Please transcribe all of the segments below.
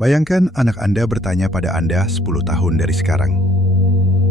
Bayangkan anak Anda bertanya pada Anda 10 tahun dari sekarang.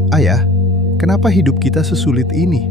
Ayah, kenapa hidup kita sesulit ini?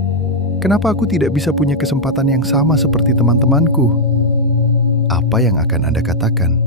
Kenapa aku tidak bisa punya kesempatan yang sama seperti teman-temanku? Apa yang akan Anda katakan?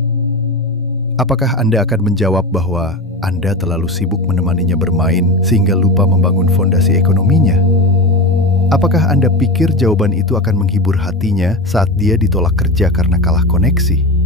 Apakah Anda akan menjawab bahwa Anda terlalu sibuk menemaninya bermain sehingga lupa membangun fondasi ekonominya? Apakah Anda pikir jawaban itu akan menghibur hatinya saat dia ditolak kerja karena kalah koneksi?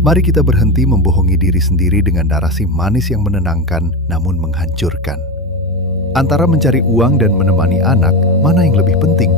Mari kita berhenti membohongi diri sendiri dengan narasi manis yang menenangkan namun menghancurkan. Antara mencari uang dan menemani anak, mana yang lebih penting?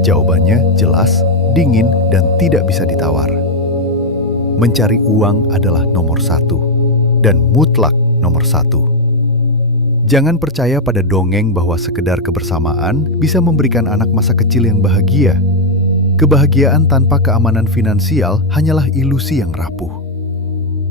Jawabannya jelas, dingin, dan tidak bisa ditawar. Mencari uang adalah nomor satu, dan mutlak nomor satu. Jangan percaya pada dongeng bahwa sekedar kebersamaan bisa memberikan anak masa kecil yang bahagia. Kebahagiaan tanpa keamanan finansial hanyalah ilusi yang rapuh.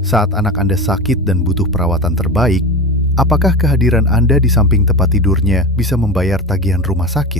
Saat anak Anda sakit dan butuh perawatan terbaik, apakah kehadiran Anda di samping tempat tidurnya bisa membayar tagihan rumah sakit?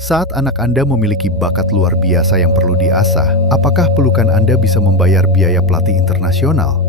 Saat anak Anda memiliki bakat luar biasa yang perlu diasah, apakah pelukan Anda bisa membayar biaya pelatih internasional?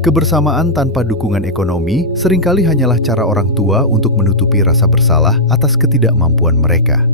Kebersamaan tanpa dukungan ekonomi seringkali hanyalah cara orang tua untuk menutupi rasa bersalah atas ketidakmampuan mereka.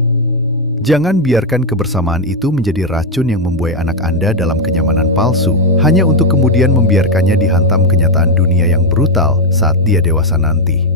Jangan biarkan kebersamaan itu menjadi racun yang membuai anak Anda dalam kenyamanan palsu, hanya untuk kemudian membiarkannya dihantam kenyataan dunia yang brutal saat dia dewasa nanti.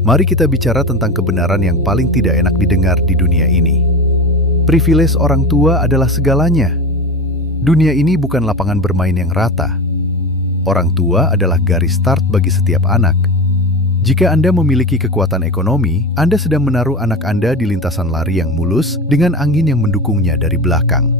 Mari kita bicara tentang kebenaran yang paling tidak enak didengar di dunia ini. Privilege orang tua adalah segalanya. Dunia ini bukan lapangan bermain yang rata. Orang tua adalah garis start bagi setiap anak. Jika Anda memiliki kekuatan ekonomi, Anda sedang menaruh anak Anda di lintasan lari yang mulus dengan angin yang mendukungnya dari belakang.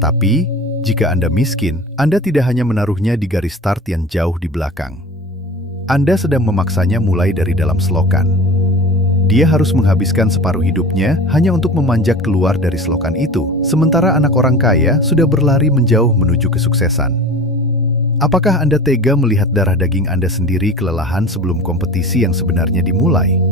Tapi, jika Anda miskin, Anda tidak hanya menaruhnya di garis start yang jauh di belakang. Anda sedang memaksanya mulai dari dalam selokan. Dia harus menghabiskan separuh hidupnya hanya untuk memanjat keluar dari selokan itu, sementara anak orang kaya sudah berlari menjauh menuju kesuksesan. Apakah Anda tega melihat darah daging Anda sendiri kelelahan sebelum kompetisi yang sebenarnya dimulai?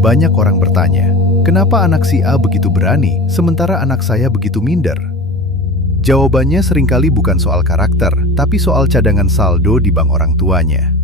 Banyak orang bertanya, kenapa anak si A begitu berani, sementara anak saya begitu minder? Jawabannya seringkali bukan soal karakter, tapi soal cadangan saldo di bank orang tuanya.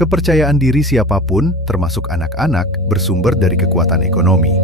Kepercayaan diri siapapun, termasuk anak-anak, bersumber dari kekuatan ekonomi.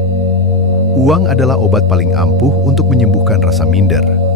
Uang adalah obat paling ampuh untuk menyembuhkan rasa minder.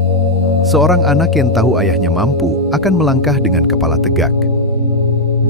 Seorang anak yang tahu ayahnya mampu akan melangkah dengan kepala tegak.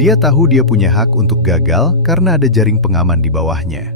Dia tahu dia punya hak untuk gagal karena ada jaring pengaman di bawahnya.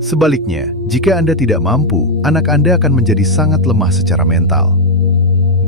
Sebaliknya, jika Anda tidak mampu, anak Anda akan menjadi sangat lemah secara mental.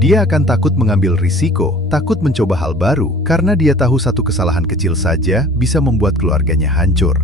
Dia akan takut mengambil risiko, takut mencoba hal baru, karena dia tahu satu kesalahan kecil saja bisa membuat keluarganya hancur.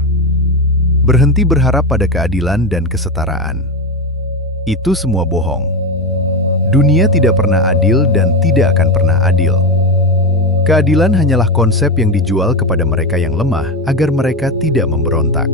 Berhenti berharap pada keadilan dan kesetaraan. Itu semua bohong. Dunia tidak pernah adil dan tidak akan pernah adil. Keadilan hanyalah konsep yang dijual kepada mereka yang lemah agar mereka tidak memberontak.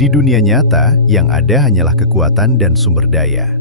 Di dunia nyata, yang ada hanyalah kekuatan dan sumber daya.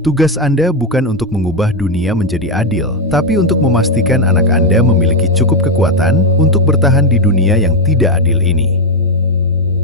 Tugas Anda bukan untuk mengubah dunia menjadi adil, tapi untuk memastikan anak Anda memiliki cukup kekuatan untuk bertahan di dunia yang tidak adil ini.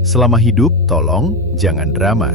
Selama hidup, tolong jangan drama.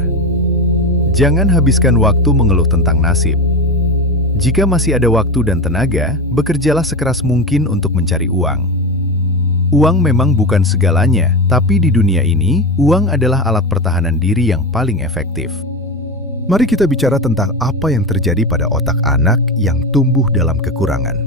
Jangan habiskan waktu mengeluh tentang nasib. Jika masih ada waktu dan tenaga, bekerjalah sekeras mungkin untuk mencari uang. Uang memang bukan segalanya, tapi di dunia ini, uang adalah alat pertahanan diri yang paling efektif. Mari kita bicara tentang apa yang terjadi pada otak anak yang tumbuh dalam kekurangan.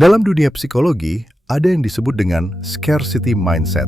Dalam dunia psikologi, ada yang disebut dengan scarcity mindset,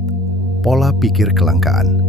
pola pikir kelangkaan.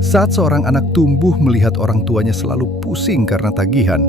Saat seorang anak tumbuh melihat orang tuanya selalu pusing karena tagihan,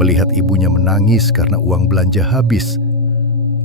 melihat ibunya menangis karena uang belanja habis,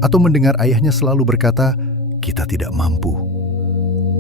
atau mendengar ayahnya selalu berkata, "Kita tidak mampu."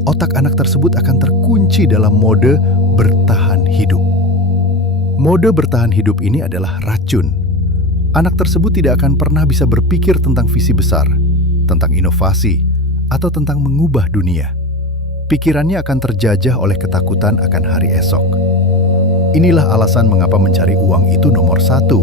Otak anak tersebut akan terkunci dalam mode bertahan hidup. Mode bertahan hidup ini adalah racun. Anak tersebut tidak akan pernah bisa berpikir tentang visi besar, tentang inovasi, atau tentang mengubah dunia. Pikirannya akan terjajah oleh ketakutan akan hari esok. Inilah alasan mengapa mencari uang itu nomor satu.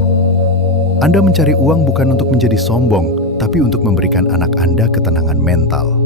Anda mencari uang bukan untuk menjadi sombong, tapi untuk memberikan anak Anda ketenangan mental.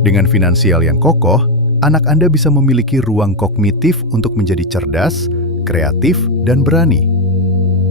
Dengan finansial yang kokoh, anak Anda bisa memiliki ruang kognitif untuk menjadi cerdas, kreatif, dan berani.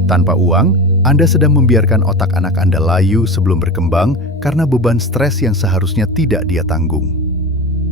Tanpa uang, Anda sedang membiarkan otak anak Anda layu sebelum berkembang karena beban stres yang seharusnya tidak dia tanggung.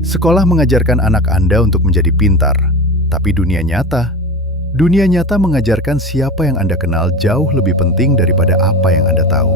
Sekolah mengajarkan anak Anda untuk menjadi pintar, tapi dunia nyata mengajarkan siapa yang Anda kenal jauh lebih penting daripada apa yang Anda tahu.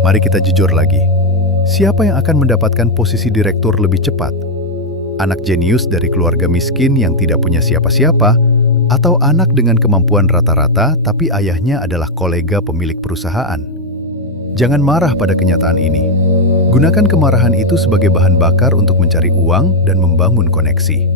Mari kita jujur lagi. Siapa yang akan mendapatkan posisi direktur lebih cepat? Anak jenius dari keluarga miskin yang tidak punya siapa-siapa, atau anak dengan kemampuan rata-rata tapi ayahnya adalah kolega pemilik perusahaan? Jangan marah pada kenyataan ini. Gunakan kemarahan itu sebagai bahan bakar untuk mencari uang dan membangun koneksi.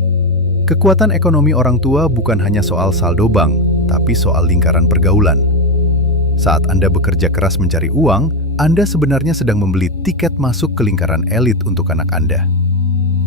Kekuatan ekonomi orang tua bukan hanya soal saldo bank, tapi soal lingkaran pergaulan. Saat Anda bekerja keras mencari uang, Anda sebenarnya sedang membeli tiket masuk ke lingkaran elit untuk anak Anda.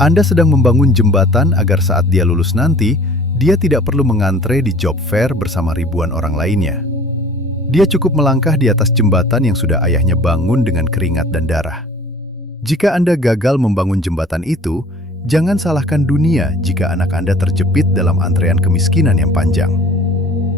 Anda sedang membangun jembatan agar saat dia lulus nanti, dia tidak perlu mengantre di job fair bersama ribuan orang lainnya. Dia cukup melangkah di atas jembatan yang sudah ayahnya bangun dengan keringat dan darah. Jika Anda gagal membangun jembatan itu, jangan salahkan dunia jika anak Anda terjepit dalam antrean kemiskinan yang panjang.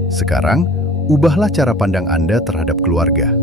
Sekarang, ubahlah cara pandang Anda terhadap keluarga.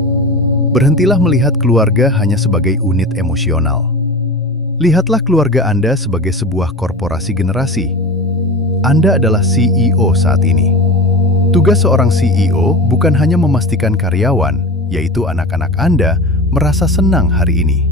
Berhentilah melihat keluarga hanya sebagai unit emosional. Lihatlah keluarga Anda sebagai sebuah korporasi generasi. Anda adalah CEO saat ini. Tugas seorang CEO bukan hanya memastikan karyawan, yaitu anak-anak Anda, merasa senang hari ini.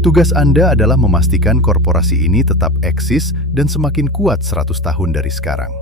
Tugas Anda adalah memastikan korporasi ini tetap eksis dan semakin kuat 100 tahun dari sekarang.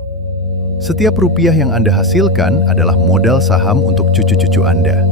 Setiap rupiah yang Anda hasilkan adalah modal saham untuk cucu-cucu Anda.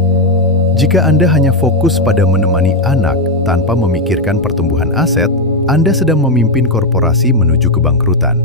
Jika Anda hanya fokus pada menemani anak tanpa memikirkan pertumbuhan aset, Anda sedang memimpin korporasi menuju kebangkrutan.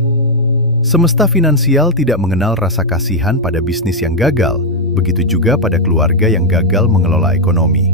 Semesta finansial tidak mengenal rasa kasihan pada bisnis yang gagal, begitu juga pada keluarga yang gagal mengelola ekonomi.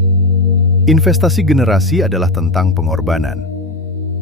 Investasi generasi adalah tentang pengorbanan.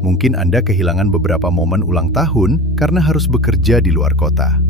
Mungkin Anda kehilangan beberapa momen ulang tahun karena harus bekerja di luar kota.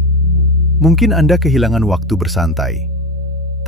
Mungkin Anda kehilangan waktu bersantai.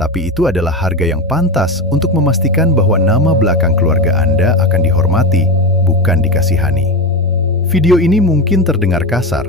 Tapi itu adalah harga yang pantas untuk memastikan bahwa nama belakang keluarga Anda akan dihormati, bukan dikasihani. Video ini mungkin terdengar kasar,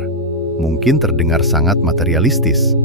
mungkin terdengar sangat materialistis.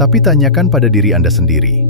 Tapi tanyakan pada diri Anda sendiri,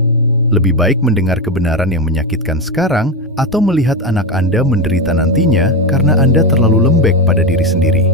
lebih baik mendengar kebenaran yang menyakitkan sekarang atau melihat anak Anda menderita nantinya karena Anda terlalu lembek pada diri sendiri.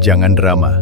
Jangan drama.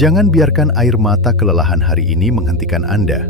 Jangan biarkan air mata kelelahan hari ini menghentikan Anda.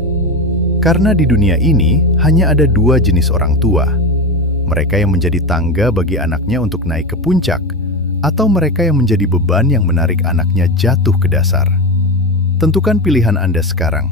Karena di dunia ini hanya ada dua jenis orang tua. Mereka yang menjadi tangga bagi anaknya untuk naik ke puncak, atau mereka yang menjadi beban yang menarik anaknya jatuh ke dasar. Tentukan pilihan Anda sekarang,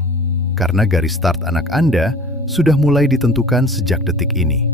karena garis start anak Anda sudah mulai ditentukan sejak detik ini.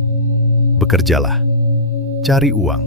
Bekerjalah, cari uang,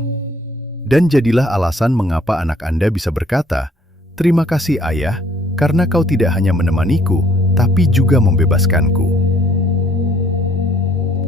dan jadilah alasan mengapa anak Anda bisa berkata, "Terima kasih ayah, karena kau tidak hanya menemaniku, tapi juga membebaskanku."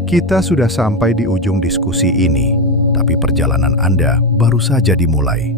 Kita sudah sampai di ujung diskusi ini, tapi perjalanan Anda baru saja dimulai.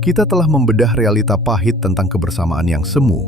Kita telah membedah realita pahit tentang kebersamaan yang semu,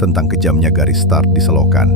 tentang kejamnya garis start di selokan,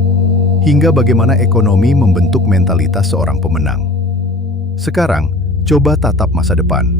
hingga bagaimana ekonomi membentuk mentalitas seorang pemenang. Sekarang, coba tatap masa depan.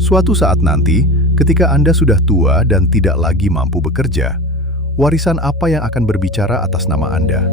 Suatu saat nanti, ketika Anda sudah tua dan tidak lagi mampu bekerja, warisan apa yang akan berbicara atas nama Anda?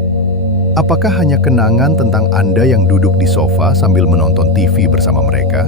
Apakah hanya kenangan tentang Anda yang duduk di sofa sambil menonton TV bersama mereka?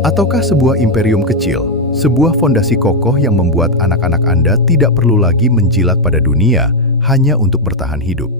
Ataukah sebuah imperium kecil, sebuah fondasi kokoh yang membuat anak-anak Anda tidak perlu lagi menjilat pada dunia hanya untuk bertahan hidup?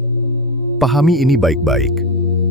Pahami ini baik-baik.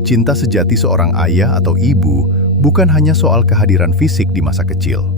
Cinta sejati seorang ayah atau ibu bukan hanya soal kehadiran fisik di masa kecil.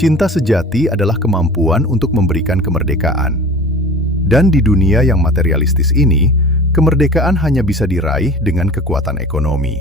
Cinta sejati adalah kemampuan untuk memberikan kemerdekaan. Dan di dunia yang materialistis ini, kemerdekaan hanya bisa diraih dengan kekuatan ekonomi.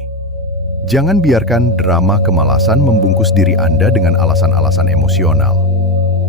Jangan biarkan drama kemalasan membungkus diri Anda dengan alasan-alasan emosional.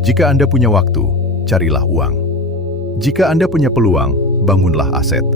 Jika Anda punya waktu, carilah uang. Jika Anda punya peluang, bangunlah aset.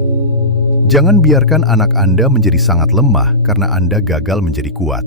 Jangan biarkan anak Anda menjadi sangat lemah karena Anda gagal menjadi kuat.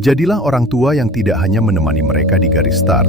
Jadilah orang tua yang tidak hanya menemani mereka di garis start,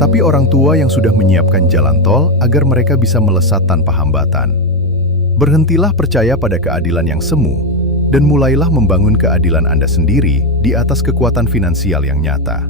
tapi orang tua yang sudah menyiapkan jalan tol agar mereka bisa melesat tanpa hambatan. Berhentilah percaya pada keadilan yang semu, dan mulailah membangun keadilan Anda sendiri di atas kekuatan finansial yang nyata.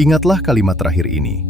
Ingatlah kalimat terakhir ini.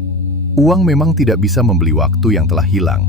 Uang memang tidak bisa membeli waktu yang telah hilang,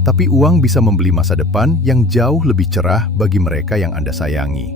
Tapi uang bisa membeli masa depan yang jauh lebih cerah bagi mereka yang Anda sayangi.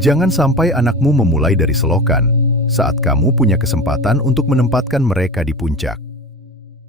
Jangan sampai anakmu memulai dari selokan saat kamu punya kesempatan untuk menempatkan mereka di puncak.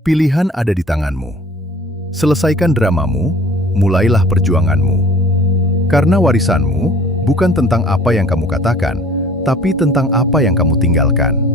Pilihan ada di tanganmu. Selesaikan dramamu, mulailah perjuanganmu. Karena warisanmu bukan tentang apa yang kamu katakan, tapi tentang apa yang kamu tinggalkan.